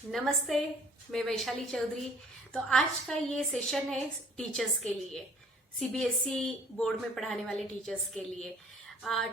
नमस्ते, मैं वैशाली चौधरी। तो आज का ये सेशन है टीचर्स के लिए, सीबीएसई बोर्ड में पढ़ाने वाले टीचर्स के लिए।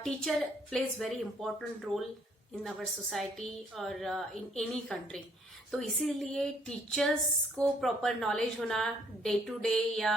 Teacher plays very important role in our society और इन एनी कंट्री। तो इसीलिए टीचर्स को प्रॉपर नॉलेज होना डे टू डे या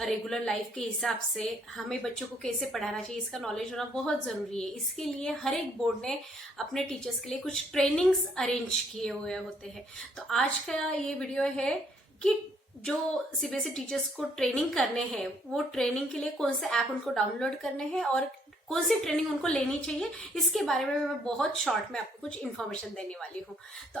रेगुलर लाइफ के हिसाब से हमें बच्चों को कैसे पढ़ाना चाहिए, इसका नॉलेज होना बहुत जरूरी है। इसके लिए हर एक बोर्ड ने अपने टीचर्स के लिए कुछ ट्रेनिंग्स अरेंज किए हुए होते हैं। तो आज का ये वीडियो है कि जो सीबीएसई टीचर्स को ट्रेनिंग करने हैं, वो ट्रेनिंग के लिए कौन से ऐप उनको डाउनलोड करने हैं और कौन सी ट्रेनिंग उनको लेनी चाहिए, इसके बारे में मैं बहुत शॉर्ट में आपको कुछ इन्फॉर्मेशन देने वाली हूँ। तो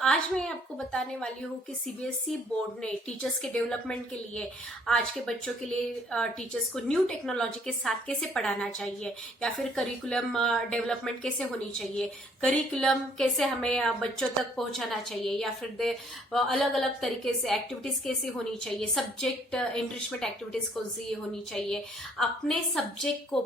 आज मैं आपको बताने वाली हूँ कि सीबीएसई बोर्ड ने टीचर्स के डेवलपमेंट के लिए, आज के बच्चों के लिए टीचर्स को न्यू टेक्नोलॉजी के साथ कैसे पढ़ाना चाहिए, या फिर करिकुलम डेवलपमेंट कैसे होनी चाहिए, करिकुलम कैसे हमें बच्चों तक पहुंचाना चाहिए, या फिर अलग अलग तरीके से एक्टिविटीज कैसे होनी चाहिए, सब्जेक्ट एनरिचमेंट एक्टिविटीज कौन सी होनी चाहिए, अपने सब्जेक्ट को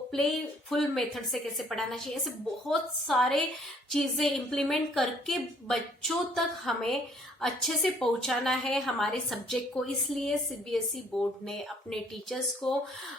प्लेफुल मेथड से कैसे पढ़ाना चाहिए। ऐसे बहुत सारे चीजें इंप्लीमेंट करके बच्चों तक हमें अच्छे से पहुंचाना है हमारे सब्जेक्ट को। इसलिए सीबीएसई बोर्ड ने अपने टीचर्स को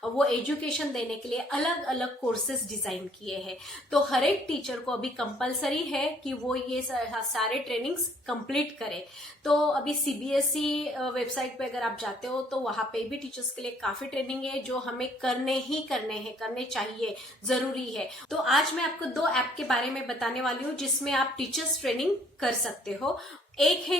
वो एजुकेशन देने के लिए अलग अलग कोर्सेज डिजाइन किए हैं। तो हर एक टीचर को अभी कंपलसरी है कि वो ये सारे ट्रेनिंग्स कंप्लीट करे। तो अभी सीबीएसई वेबसाइट पे अगर आप जाते हो तो वहां पे भी टीचर्स के लिए काफी ट्रेनिंग है जो हमें करने चाहिए, जरूरी है। तो आज मैं आपको दो ऐप के बारे में बताने वाली हूँ जिसमें आप टीचर्स ट्रेनिंग कर सकते हो। एक है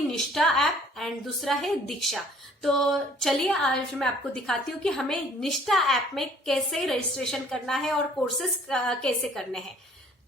निष्ठा ऐप एंड दूसरा है दीक्षा। तो चलिए आज मैं आपको दिखाती हूँ कि हमें निष्ठा ऐप में कैसे रजिस्ट्रेशन करना है और कोर्सेज कैसे करने हैं।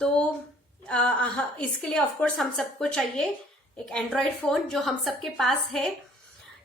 तो इसके लिए ऑफ कोर्स हम सबको चाहिए एक एंड्रॉइड फोन, जो हम सबके पास है।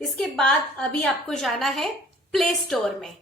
इसके बाद अभी आपको जाना है प्ले स्टोर में।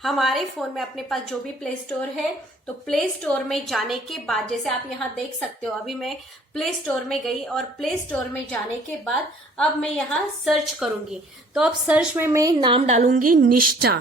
हमारे फोन में अपने पास जो भी प्ले स्टोर है, तो प्ले स्टोर में जाने के बाद, जैसे आप यहां देख सकते हो, अभी मैं प्ले स्टोर में गई और प्ले स्टोर में जाने के बाद अब मैं यहां सर्च करूंगी। तो अब सर्च में मैं नाम डालूंगी निष्ठा।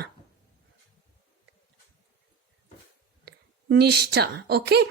ओके।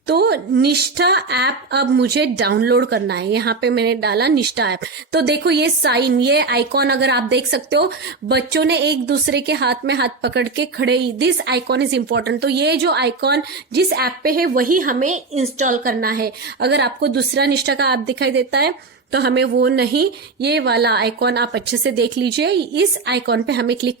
तो निष्ठा ऐप अब मुझे डाउनलोड करना है। यहाँ पे मैंने डाला निष्ठा ऐप। तो देखो ये साइन, ये आइकॉन अगर आप देख सकते हो, बच्चों ने एक दूसरे के हाथ में हाथ पकड़ के खड़े, दिस आइकॉन इज इम्पोर्टेंट। तो ये जो आइकॉन जिस ऐप पे है वही हमें इंस्टॉल करना है। अगर आपको दूसरा निष्ठा का ऐप दिखाई देता है तो हमें वो नहीं, ये वाला आइकॉन आप अच्छे से देख लीजिए। इस आइकॉन पे हमें क्लिक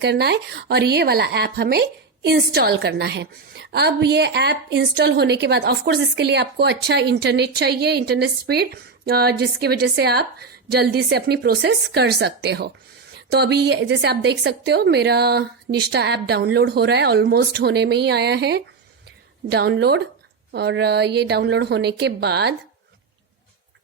करना है और ये वाला ऐप हमें इंस्टॉल करना है। अब ये ऐप इंस्टॉल होने के बाद ऑफ कोर्स इसके लिए आपको अच्छा इंटरनेट चाहिए, इंटरनेट स्पीड, जिसकी वजह से आप जल्दी से अपनी प्रोसेस कर सकते हो। तो अभी जैसे आप देख सकते हो मेरा निष्ठा ऐप डाउनलोड हो रहा है, ऑलमोस्ट होने में ही आया है डाउनलोड। और ये डाउनलोड होने के बाद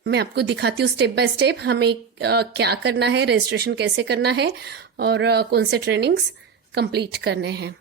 मैं आपको दिखाती हूँ स्टेप बाय स्टेप हमें क्या करना है, रजिस्ट्रेशन कैसे करना है और कौन से ट्रेनिंग्स कंप्लीट करने हैं।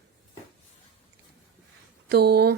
तो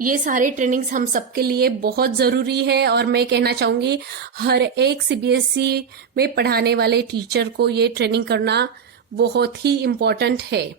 ये सारे ट्रेनिंग्स हम सबके लिए बहुत जरूरी है और मैं कहना चाहूंगी हर एक सीबीएसई में पढ़ाने वाले टीचर को ये ट्रेनिंग करना बहुत ही इम्पोर्टेंट है।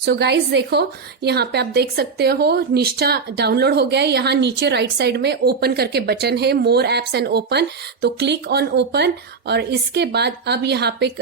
सो गाइज देखो, यहाँ पे आप देख सकते हो निष्ठा डाउनलोड हो गया है। यहाँ नीचे राइट साइड में ओपन करके बटन है, मोर एप्स एंड ओपन। तो क्लिक ऑन ओपन और इसके बाद अब यहाँ पे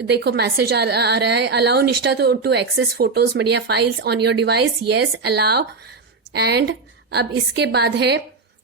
देखो मैसेज आ रहा है, allow Nishtha to access photos media files on your device, yes allow. And अब इसके बाद है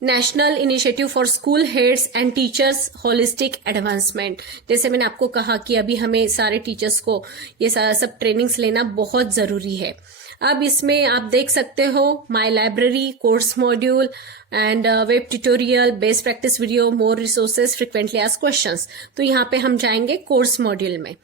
national initiative for school heads and teachers holistic advancement. जैसे मैंने आपको कहा कि अभी हमें सारे टीचर्स को ये सब ट्रेनिंग्स लेना बहुत जरूरी है। अब इसमें आप देख सकते हो my library, course module and web tutorial, best practice video, more resources, frequently asked questions. तो यहाँ पे हम जाएंगे कोर्स मॉड्यूल में।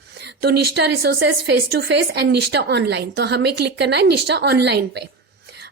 तो Nishtha resources face to face and Nishtha online. तो हमें क्लिक करना है निष्ठा ऑनलाइन पे।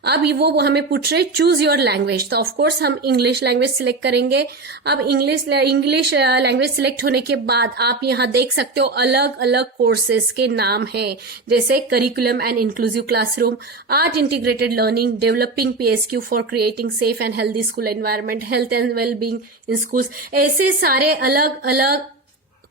अब वो हमें पूछ रहे चूज योर लैंग्वेज। तो ऑफकोर्स हम इंग्लिश लैंग्वेज सिलेक्ट करेंगे। अब इंग्लिश लैंग्वेज सिलेक्ट होने के बाद आप यहाँ देख सकते हो अलग अलग कोर्सेज के नाम हैं, जैसे curriculum and inclusive classroom, art integrated learning, developing PSQ for creating safe and healthy school environment, health and wellbeing in schools. ऐसे सारे अलग अलग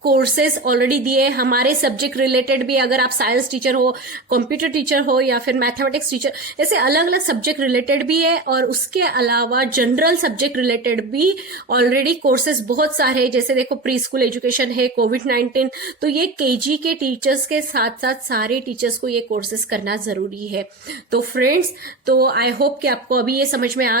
कोर्सेज ऑलरेडी दिए हैं हमारे सब्जेक्ट रिलेटेड भी। अगर आप साइंस टीचर हो, कंप्यूटर टीचर हो या फिर मैथमेटिक्स टीचर, ऐसे अलग अलग सब्जेक्ट रिलेटेड भी है। और उसके अलावा जनरल सब्जेक्ट रिलेटेड भी ऑलरेडी कोर्सेज बहुत सारे हैं। जैसे देखो प्री स्कूल एजुकेशन है, कोविड-19, तो ये केजी के टीचर्स के साथ साथ सारे टीचर्स को ये कोर्सेज करना जरूरी है। तो फ्रेंड्स, तो आई होप कि आपको अभी ये समझ में आ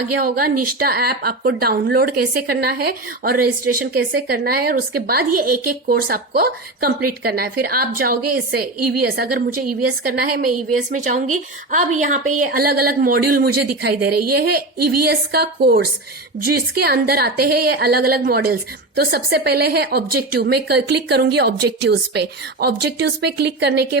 गया होगा निष्ठा ऐप आपको डाउनलोड कैसे करना है और रजिस्ट्रेशन कैसे करना है, और उसके बाद ये एक एक कोर्स आपको कंप्लीट करना है। फिर आप जाओगे इससे ईवीएस, अगर मुझे ईवीएस करना है मैं ईवीएस में जाऊंगी। अब यहाँ पे ये अलग अलग मॉड्यूल मुझे दिखाई दे रहे हैं। ये है ईवीएस का कोर्स जिसके अंदर आते हैं ये अलग अलग मॉड्यूल्स। तो सबसे पहले है ऑब्जेक्टिव, मैं क्लिक करूंगी ऑब्जेक्टिव्स पे। ऑब्जेक्टिव्स पे क्लिक करने के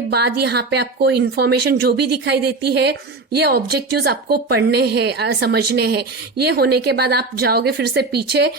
बाद यहाँ पे आपको इन्फॉर्मेशन जो भी दिखाई देती है ये ऑब्जेक्टिव्स आपको पढ़ने हैं, समझने हैं। ये होने के बाद आप जाओगे फिर से पीछे,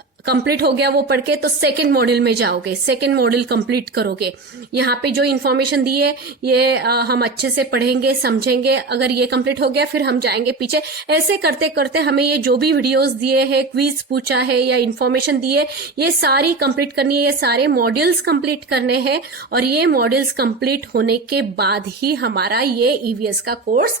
कंप्लीट हो गया वो पढ़ के, तो सेकंड मॉड्यूल में जाओगे, सेकंड मॉड्यूल कंप्लीट करोगे। यहाँ पे जो इन्फॉर्मेशन दी है ये हम अच्छे से पढ़ेंगे, समझेंगे। अगर ये कंप्लीट हो गया फिर हम जाएंगे पीछे। ऐसे करते करते हमें ये जो भी वीडियोस दिए हैं, क्विज पूछा है या इन्फॉर्मेशन दी है, ये सारी कंप्लीट करनी है, ये सारे मॉड्यूल्स कंप्लीट करने हैं। और ये मॉड्यूल्स कंप्लीट होने के बाद ही हमारा ये ईवीएस का कोर्स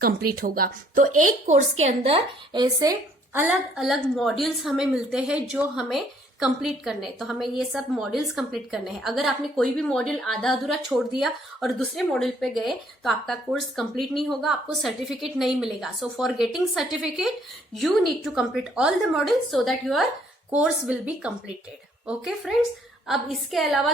कंप्लीट होगा। तो एक कोर्स के अंदर ऐसे अलग अलग मॉड्यूल्स हमें मिलते हैं जो हमें कंप्लीट करने हैं। तो हमें ये सब मॉड्यूल्स कंप्लीट करने हैं। अगर आपने कोई भी मॉड्यूल आधा अधूरा छोड़ दिया और दूसरे मॉड्यूल पे गए तो आपका कोर्स कंप्लीट नहीं होगा, आपको सर्टिफिकेट नहीं मिलेगा। So for getting certificate you need to complete all the modules so that your course will be completed. Okay friends, अब इसके अलावा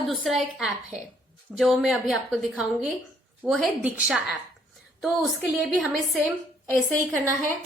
दूसरा एक ऐप है जो मैं अभी आपको दिखाऊंगी, वो है दीक्षा ऐप। तो उसके लिए भी हमें सेम ऐसे ही करना है।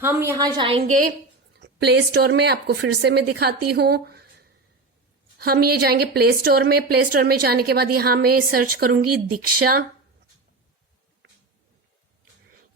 हम यहां जाएंगे प्ले स्टोर में, आपको फिर से मैं दिखाती हूं। हम ये जाएंगे प्ले स्टोर में। प्ले स्टोर में जाने के बाद यहां मैं सर्च करूंगी दीक्षा।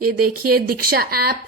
ये देखिए दीक्षा ऐप।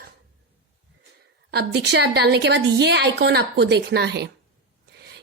अब दीक्षा ऐप डालने के बाद ये आइकॉन आपको देखना है।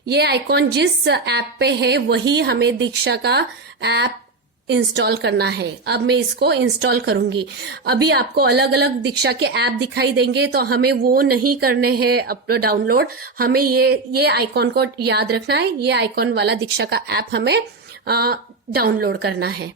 ये आइकॉन जिस ऐप पे है वही हमें दीक्षा का ऐप इंस्टॉल करना है। अब मैं इसको इंस्टॉल करूंगी। अभी आपको अलग अलग दीक्षा के ऐप दिखाई देंगे तो हमें वो नहीं करने हैं डाउनलोड। हमें ये आइकॉन को याद रखना है। ये आइकॉन वाला दीक्षा का ऐप हमें डाउनलोड करना है।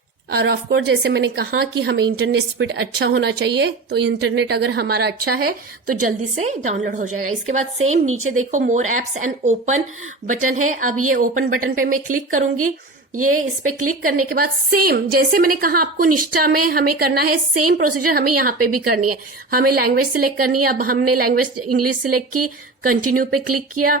और ऑफ कोर्स जैसे मैंने कहा कि हमें इंटरनेट स्पीड अच्छा होना चाहिए, तो इंटरनेट अगर हमारा अच्छा है तो जल्दी से डाउनलोड हो जाएगा। इसके बाद सेम नीचे देखो मोर एप्स एंड ओपन बटन है। अब ये ओपन बटन पे मैं क्लिक करूंगी। ये इस पे क्लिक करने के बाद सेम जैसे मैंने कहा आपको निष्ठा में हमें करना है, सेम प्रोसीजर हमें यहाँ पे भी करनी है। हमें लैंग्वेज सिलेक्ट करनी है। अब हमने लैंग्वेज इंग्लिश सिलेक्ट की, कंटिन्यू पे क्लिक किया।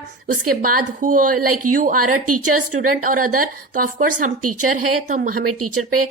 उसके बाद like you are a teacher, student और अदर, तो ऑफकोर्स हम टीचर है तो हमें टीचर पे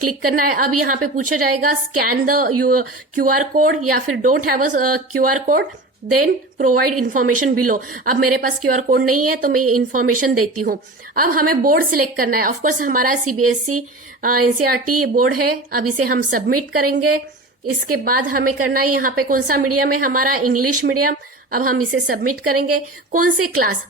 क्लिक करना है। अब यहाँ पे पूछा जाएगा स्कैन द QR कोड या फिर don't have a QR code, then provide information below. अब मेरे पास QR कोड नहीं है तो मैं इन्फॉर्मेशन देती हूँ। अब हमें बोर्ड सिलेक्ट करना है। ऑफकोर्स हमारा CBSE NCERT बोर्ड है। अब इसे हम सबमिट करेंगे। इसके बाद हमें करना है यहाँ पे कौन सा मीडियम है हमारा, इंग्लिश मीडियम। अब हम इसे सबमिट करेंगे। कौन से क्लास,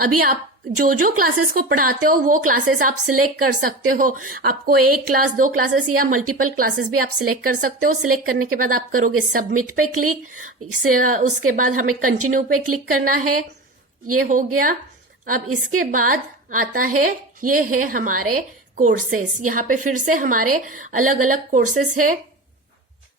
अभी आप जो क्लासेस को पढ़ाते हो वो क्लासेस आप सिलेक्ट कर सकते हो। आपको एक क्लास, 2 क्लासेस या मल्टीपल क्लासेस भी आप सिलेक्ट कर सकते हो। सिलेक्ट करने के बाद आप करोगे सबमिट पे क्लिक। उसके बाद हमें कंटिन्यू पे क्लिक करना है। ये हो गया। अब इसके बाद आता है, ये है हमारे कोर्सेस। यहाँ पे फिर से हमारे अलग अलग कोर्सेस है।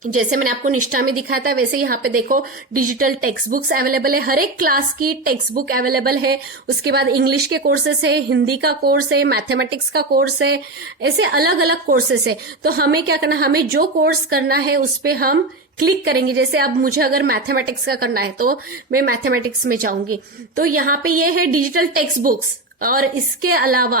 जैसे मैंने आपको निष्ठा में दिखाया था वैसे यहाँ पे देखो डिजिटल टेक्स्ट बुक्स अवेलेबल है। हर एक क्लास की टेक्स्ट बुक अवेलेबल है। उसके बाद इंग्लिश के कोर्सेस है, हिंदी का कोर्स है, मैथमेटिक्स का कोर्स है, ऐसे अलग अलग कोर्सेस है। तो हमें क्या करना, हमें जो कोर्स करना है उस पे हम क्लिक करेंगे। जैसे अब मुझे अगर मैथमेटिक्स का करना है तो मैं मैथमेटिक्स में जाऊंगी। तो यहाँ पे ये है डिजिटल टेक्स्ट बुक्स। और इसके अलावा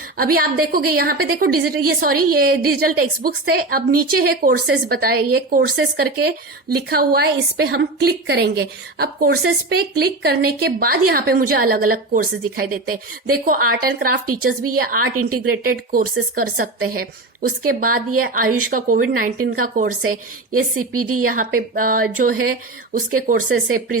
अभी आप देखोगे यहाँ पे देखो ये डिजिटल टेक्स्ट बुक्स थे। अब नीचे है कोर्सेज बताए, ये कोर्सेज करके लिखा हुआ है, इस पे हम क्लिक करेंगे। अब कोर्सेज पे क्लिक करने के बाद यहाँ पे मुझे अलग अलग कोर्सेज दिखाई देते हैं। देखो आर्ट एंड क्राफ्ट टीचर्स भी ये आर्ट इंटीग्रेटेड कोर्सेज कर सकते हैं। उसके बाद ये आयुष का कोविड-19 का कोर्स है। ये CPD यहाँ पे जो है उसके कोर्सेस है, प्री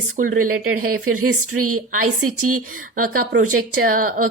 स्कूल रिलेटेड है। फिर हिस्ट्री, ICT का प्रोजेक्ट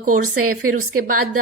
कोर्स है। फिर उसके बाद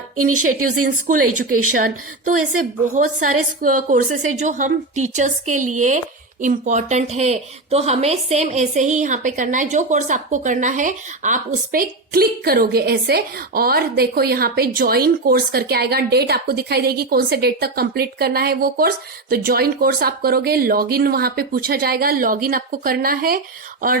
इनिशिएटिव्स इन स्कूल एजुकेशन। तो ऐसे बहुत सारे कोर्सेस है जो हम टीचर्स के लिए इम्पॉर्टेंट है। तो हमें सेम ऐसे ही यहाँ पे करना है, जो कोर्स आपको करना है आप उस पे क्लिक करोगे ऐसे, और देखो यहाँ पे ज्वाइन कोर्स करके आएगा, डेट आपको दिखाई देगी कौन से डेट तक कंप्लीट करना है वो कोर्स। तो ज्वाइन कोर्स आप करोगे, लॉगिन वहां पे पूछा जाएगा, लॉगिन आपको करना है, और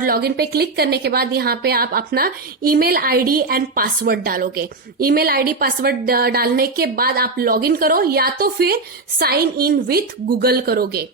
लॉगिन पे क्लिक करने के बाद यहाँ पे आप अपना ईमेल आईडी एंड पासवर्ड डालोगे। ईमेल आईडी पासवर्ड डालने के बाद आप लॉगिन करो, या तो फिर साइन इन विथ गूगल करोगे।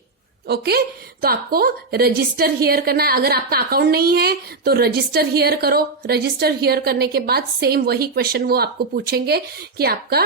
ओके तो आपको रजिस्टर हियर करना है। अगर आपका अकाउंट नहीं है तो रजिस्टर हियर करो। रजिस्टर हियर करने के बाद सेम वही क्वेश्चन वो आपको पूछेंगे कि आपका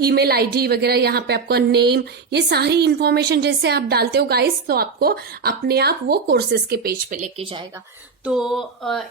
ईमेल आईडी वगैरह, यहाँ पे आपका नेम, ये सारी इंफॉर्मेशन जैसे आप डालते हो गाइस, तो आपको अपने आप वो कोर्सेज के पेज पे लेके जाएगा। तो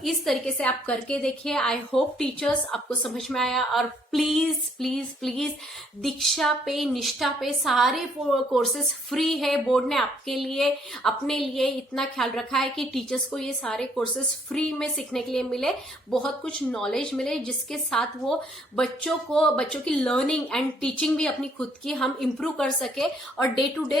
इस तरीके से आप करके देखिए। आई होप टीचर्स आपको समझ में आया। और प्लीज प्लीज प्लीज दीक्षा पे, निष्ठा पे सारे कोर्सेज फ्री है। बोर्ड ने आपके लिए, अपने लिए इतना ख्याल रखा है कि टीचर्स को ये सारे कोर्सेज फ्री में सीखने के लिए मिले, बहुत कुछ नॉलेज मिले, जिसके साथ वो बच्चों की लर्निंग एंड टीचिंग भी अपनी खुद की हम इम्प्रूव कर सके, और day to day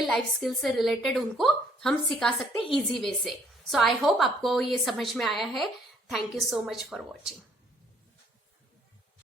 life skill से रिलेटेड उनको हम सिखा सकते इजी वे से। सो आई होप आपको ये समझ में आया है। Thank you so much for watching.